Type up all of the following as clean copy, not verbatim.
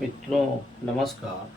मित्रों नमस्कार।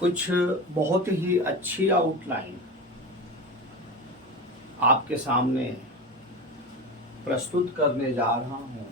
कुछ बहुत ही अच्छी आउटलाइन आपके सामने प्रस्तुत करने जा रहा हूं,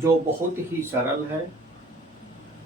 जो बहुत ही सरल है,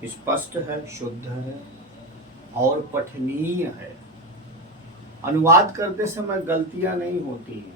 स्पष्ट है, शुद्ध है और पठनीय है। अनुवाद करते समय गलतियां नहीं होती हैं,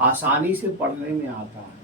आसानी से पढ़ने में आता है।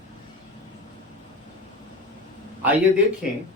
आइए देखें,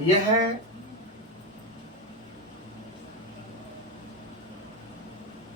यह है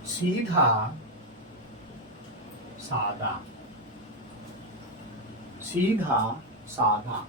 सीधा सादा। सीधा सादा,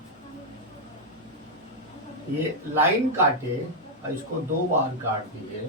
ये लाइन काटे और इसको दो बार काट दिए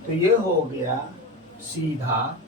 तो ये हो गया सीधा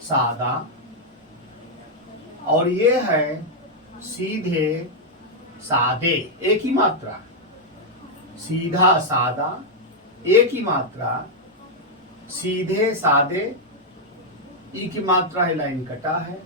सादा। और ये है सीधे सादे, एक ही मात्रा। सीधा सादा एक ही मात्रा, सीधे सादे ई की मात्रा है, लाइन कटा है।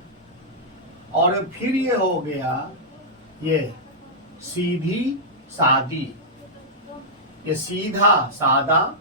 और फिर ये हो गया ये सीधी सादी। ये सीधा सादा,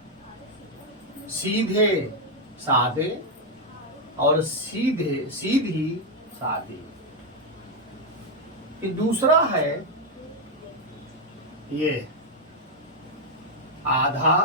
सीधे सादे और सीधे सीधी सादी। ये दूसरा है ये आधा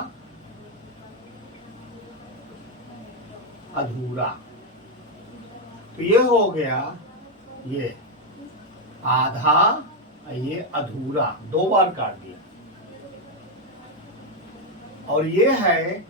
अधूरा। तो ये हो गया ये आधा, ये अधूरा, दो बार काट दिया। और ये है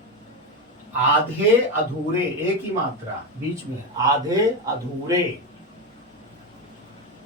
आधे अधूरे, एक ही मात्रा बीच में, आधे अधूरे।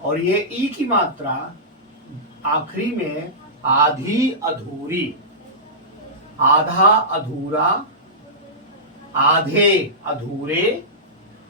और ये ई की मात्रा आखिरी में, आधी अधूरी। आधा अधूरा, आधे अधूरे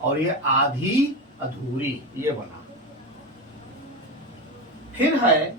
और ये आधी अधूरी, ये बना। फिर है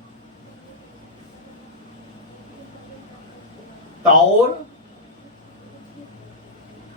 तौर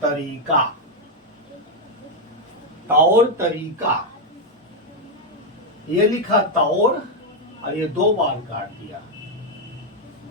तरीका। तौर तरीका, ये लिखा तौर और ये दो बार काट दिया,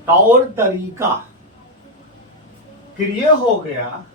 तौर तरीका। फिर ये हो गया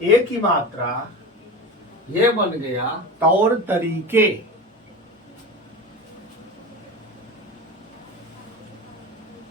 एक ही मात्रा, ये बन गया तौर तरीके।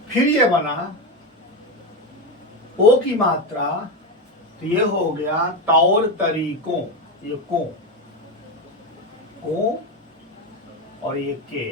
फिर ये बना ओ की मात्रा, तो ये हो गया तौर तरीकों। ये को और ये के,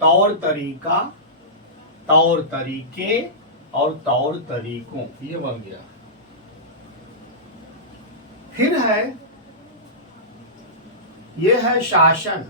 तौर तरीका, तौर तरीके और तौर तरीकों, ये बन गया। फिर है ये है शासन।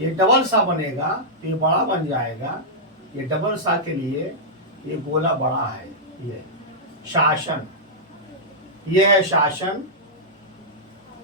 ये डबल सा बनेगा तो ये बड़ा बन जाएगा। ये डबल सा के लिए ये गोला बड़ा है। ये शासन, ये है शासन।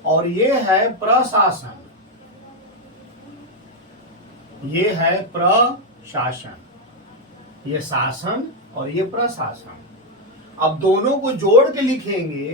और ये है प्रशासन, ये है प्रशासन। ये शासन और ये प्रशासन। अब दोनों को जोड़ के लिखेंगे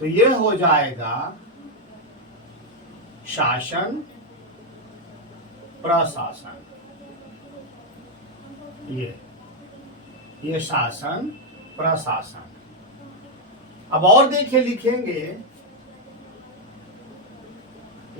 तो ये हो जाएगा शासन प्रशासन। ये शासन प्रशासन। अब और देखिए, लिखेंगे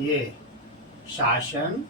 ये शासन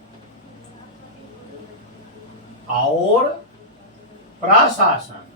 और प्रशासन,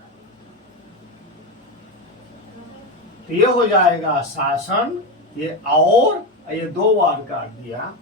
तो ये हो जाएगा शासन। ये और ये दो बार काट दिया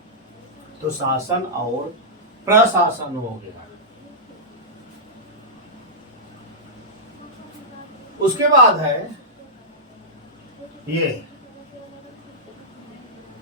तो शासन और प्रशासन हो गया। उसके बाद है ये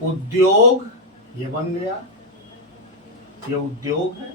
उद्योग, ये बन गया, ये उद्योग है।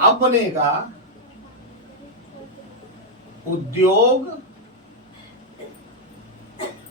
अब बनेगा उद्योग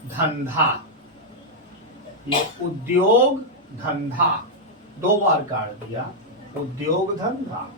धंधा। ये उद्योग धंधा, दो बार काट दिया, उद्योग धंधा।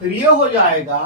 फिर ये हो जाएगा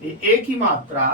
ये एक ही मात्रा,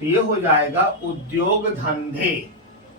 तो ये हो जाएगा उद्योग धंधे।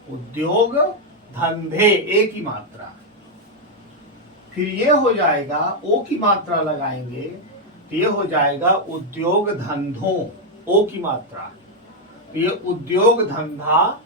उद्योग धंधे एक ही मात्रा। फिर ये हो जाएगा, ओ की मात्रा लगाएंगे तो ये हो जाएगा उद्योग धंधों, ओ की मात्रा। तो ये उद्योग धंधा,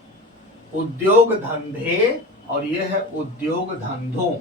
उद्योग धंधे, और ये है उद्योग धंधों।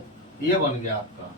ये बन गया आपका।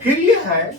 फिर ये है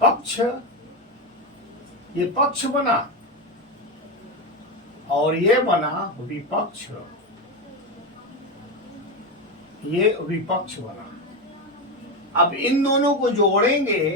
पक्ष, ये पक्ष बना, और ये बना विपक्ष, ये विपक्ष बना। अब इन दोनों को जोड़ेंगे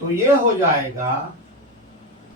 तो ये हो जाएगा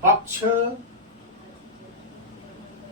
पक्ष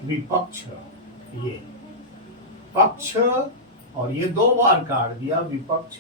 विपक्ष। ये पक्ष, और ये दो बार काट दिया विपक्ष।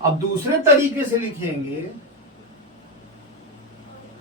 अब दूसरे तरीके से लिखेंगे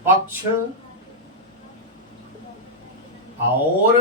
पक्ष और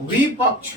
विपक्ष।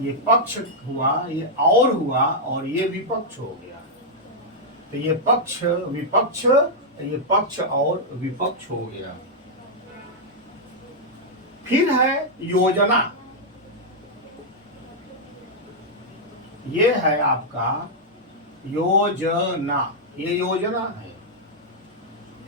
ये पक्ष हुआ, ये और हुआ, और ये विपक्ष हो गया। तो ये पक्ष विपक्ष, ये पक्ष और विपक्ष हो गया। फिर है योजना। ये है आपका योजना, ये योजना है।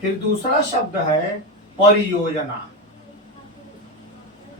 फिर दूसरा शब्द है परियोजना।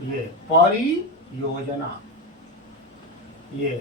ये परियोजना, ये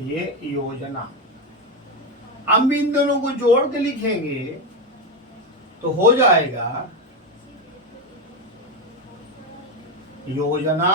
ये योजना। हम इन दोनों को जोड़ के लिखेंगे तो हो जाएगा योजना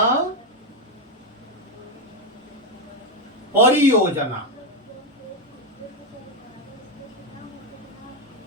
परियोजना।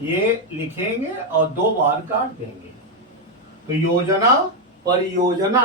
ये लिखेंगे और दो बार काट देंगे। तो योजना परियोजना।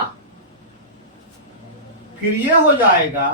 फिर ये हो जाएगा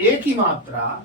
एक ही मात्रा,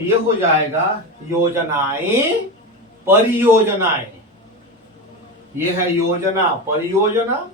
ये हो जाएगा योजनाएं परियोजनाएं। ये है योजना परियोजना,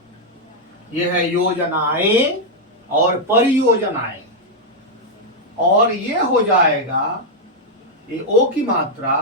ये है योजनाएं और परियोजनाएं। और ये हो जाएगा ये ओ की मात्रा,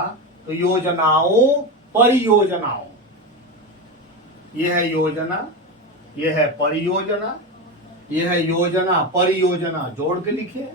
तो योजनाओं परियोजनाओं। ये है योजना, ये है परियोजना, ये है योजना परियोजना, जोड़ के लिखे।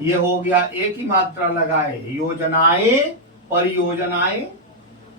ये हो गया एक ही मात्रा लगाए योजनाएं परियोजनाएं,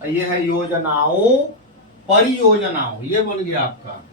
ये है योजनाओं परियोजनाओं। ये बन गया आपका।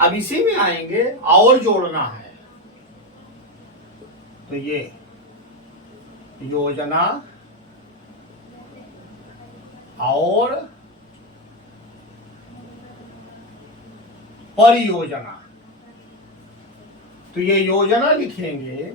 अब इसी में आएंगे और जोड़ना है, तो ये योजना और परियोजना। तो ये योजना लिखेंगे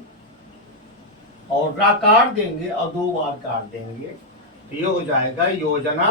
और काट देंगे और दो बार काट देंगे, तो ये हो जाएगा योजना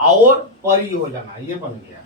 और परियोजना। ये बन गया।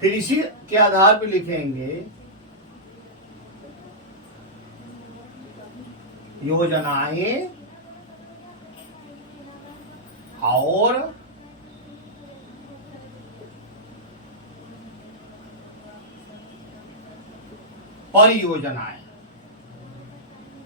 फिर इसी के आधार पर लिखेंगे योजनाएं और परियोजनाएं।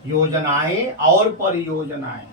योजनाएं और परियोजनाएं।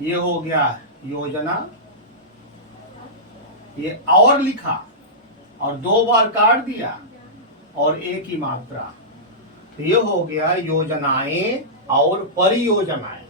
ये हो गया योजना, ये और लिखा और दो बार काट दिया और एक ही मात्रा, तो ये हो गया योजनाएं और परियोजनाएं।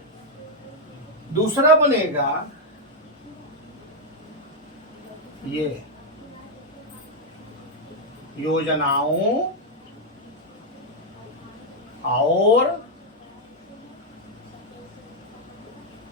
दूसरा बनेगा ये योजनाओं और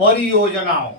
परियोजनाओं।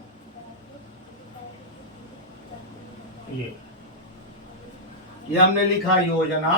ये हमने लिखा योजना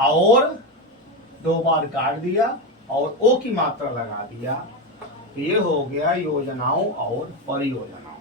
और दो बार काट दिया और ओ की मात्रा लगा दिया, तो ये हो गया योजनाओं और परियोजनाओं।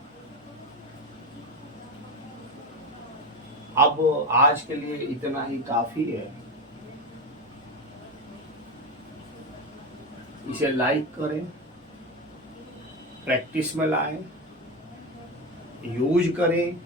अब आज के लिए इतना ही काफी है। इसे लाइक करें, प्रैक्टिस में लाएं यूज करें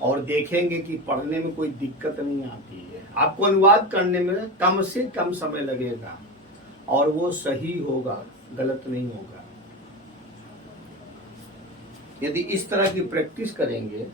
और देखेंगे कि पढ़ने में कोई दिक्कत नहीं आती है। आपको अनुवाद करने में कम से कम समय लगेगा और वो सही होगा, गलत नहीं होगा। यदि इस तरह की प्रैक्टिस करेंगे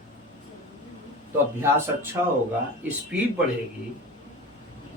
तो अभ्यास अच्छा होगा, स्पीड बढ़ेगी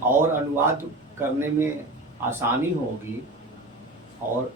और अनुवाद करने में आसानी होगी और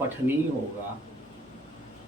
पठनीय होगा,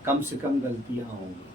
कम से कम गलतियां होंगी।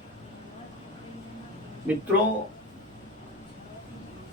मित्रों,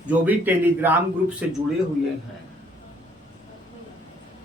जो भी टेलीग्राम ग्रुप से जुड़े हुए हैं,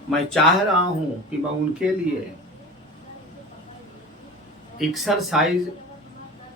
मैं चाह रहा हूं कि मैं उनके लिए एक्सरसाइज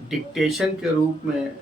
डिक्टेशन के रूप में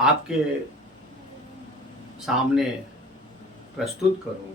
आपके सामने प्रस्तुत करूं।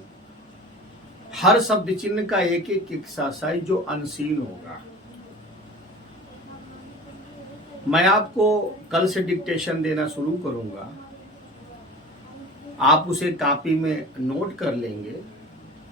हर शब्द चिन्ह का एक एक एक्सरसाइज जो अनसीन होगा। मैं आपको कल से डिक्टेशन देना शुरू करूंगा। आप उसे कॉपी में नोट कर लेंगे,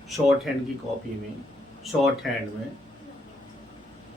शॉर्ट हैंड की कॉपी में, शॉर्ट हैंड में,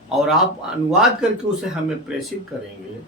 और आप अनुवाद करके उसे हमें प्रेषित करेंगे।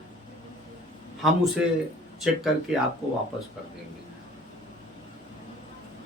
हम उसे चेक करके आपको वापस कर देंगे।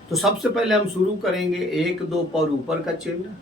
तो सबसे पहले हम शुरू करेंगे 1 2 पर ऊपर का चिन्ह,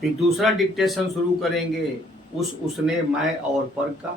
फिर दूसरा डिक्टेशन शुरू करेंगे उसने, मैं और पर का,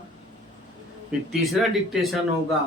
फिर तीसरा डिक्टेशन होगा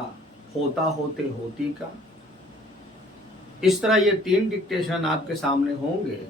होता होते होती का। इस तरह ये 3 डिक्टेशन आपके सामने होंगे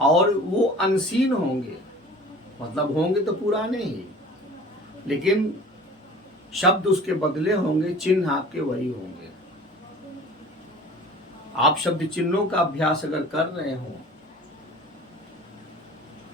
और वो अनसीन होंगे, मतलब होंगे तो पुराने ही, लेकिन शब्द उसके बदले होंगे, चिन्ह आपके वही होंगे। आप शब्द चिन्हों का अभ्यास अगर कर रहे हो,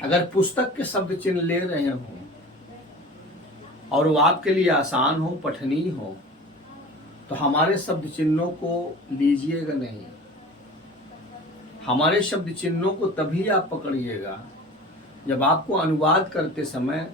अगर पुस्तक के शब्द चिन्ह ले रहे हो और वो आपके लिए आसान हो, पठनीय हो, तो हमारे शब्द चिन्हों को लीजिएगा नहीं। हमारे शब्द चिन्हों को तभी आप पकड़िएगा जब आपको अनुवाद करते समय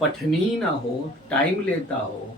पठनीय ना हो, टाइम लेता हो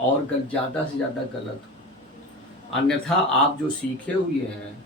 और ज़्यादा से ज़्यादा गलत हो। अन्यथा आप जो सीखे हुए हैं,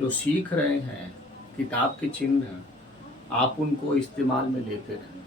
जो सीख रहे हैं किताब के चिन्ह, आप उनको इस्तेमाल में लेते रहें।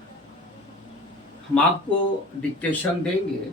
हम आपको डिक्टेशन देंगे,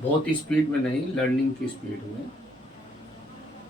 बहुत स्पीड में नहीं, लर्निंग की स्पीड में,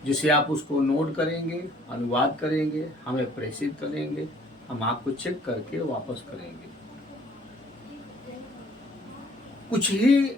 जिसे आप उसको नोट करेंगे, अनुवाद करेंगे, हमें प्रेषित करेंगे, हम आपको चेक करके वापस करेंगे। कुछ ही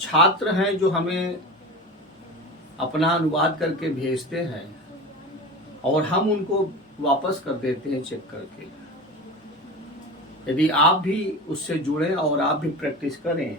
छात्र हैं जो हमें अपना अनुवाद करके भेजते हैं और हम उनको वापस कर देते हैं चेक करके। यदि आप भी उससे जुड़ें और आप भी प्रैक्टिस करें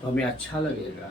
तो हमें अच्छा लगेगा,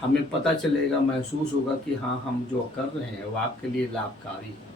हमें पता चलेगा, महसूस होगा कि हाँ, हम जो कर रहे हैं वो आपके लिए लाभकारी है,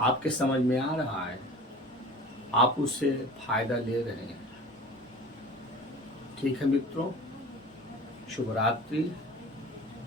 आपके समझ में आ रहा है, आप उससे फायदा ले रहे हैं। ठीक है मित्रों, शुभ रात्रि,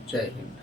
जय हिंद।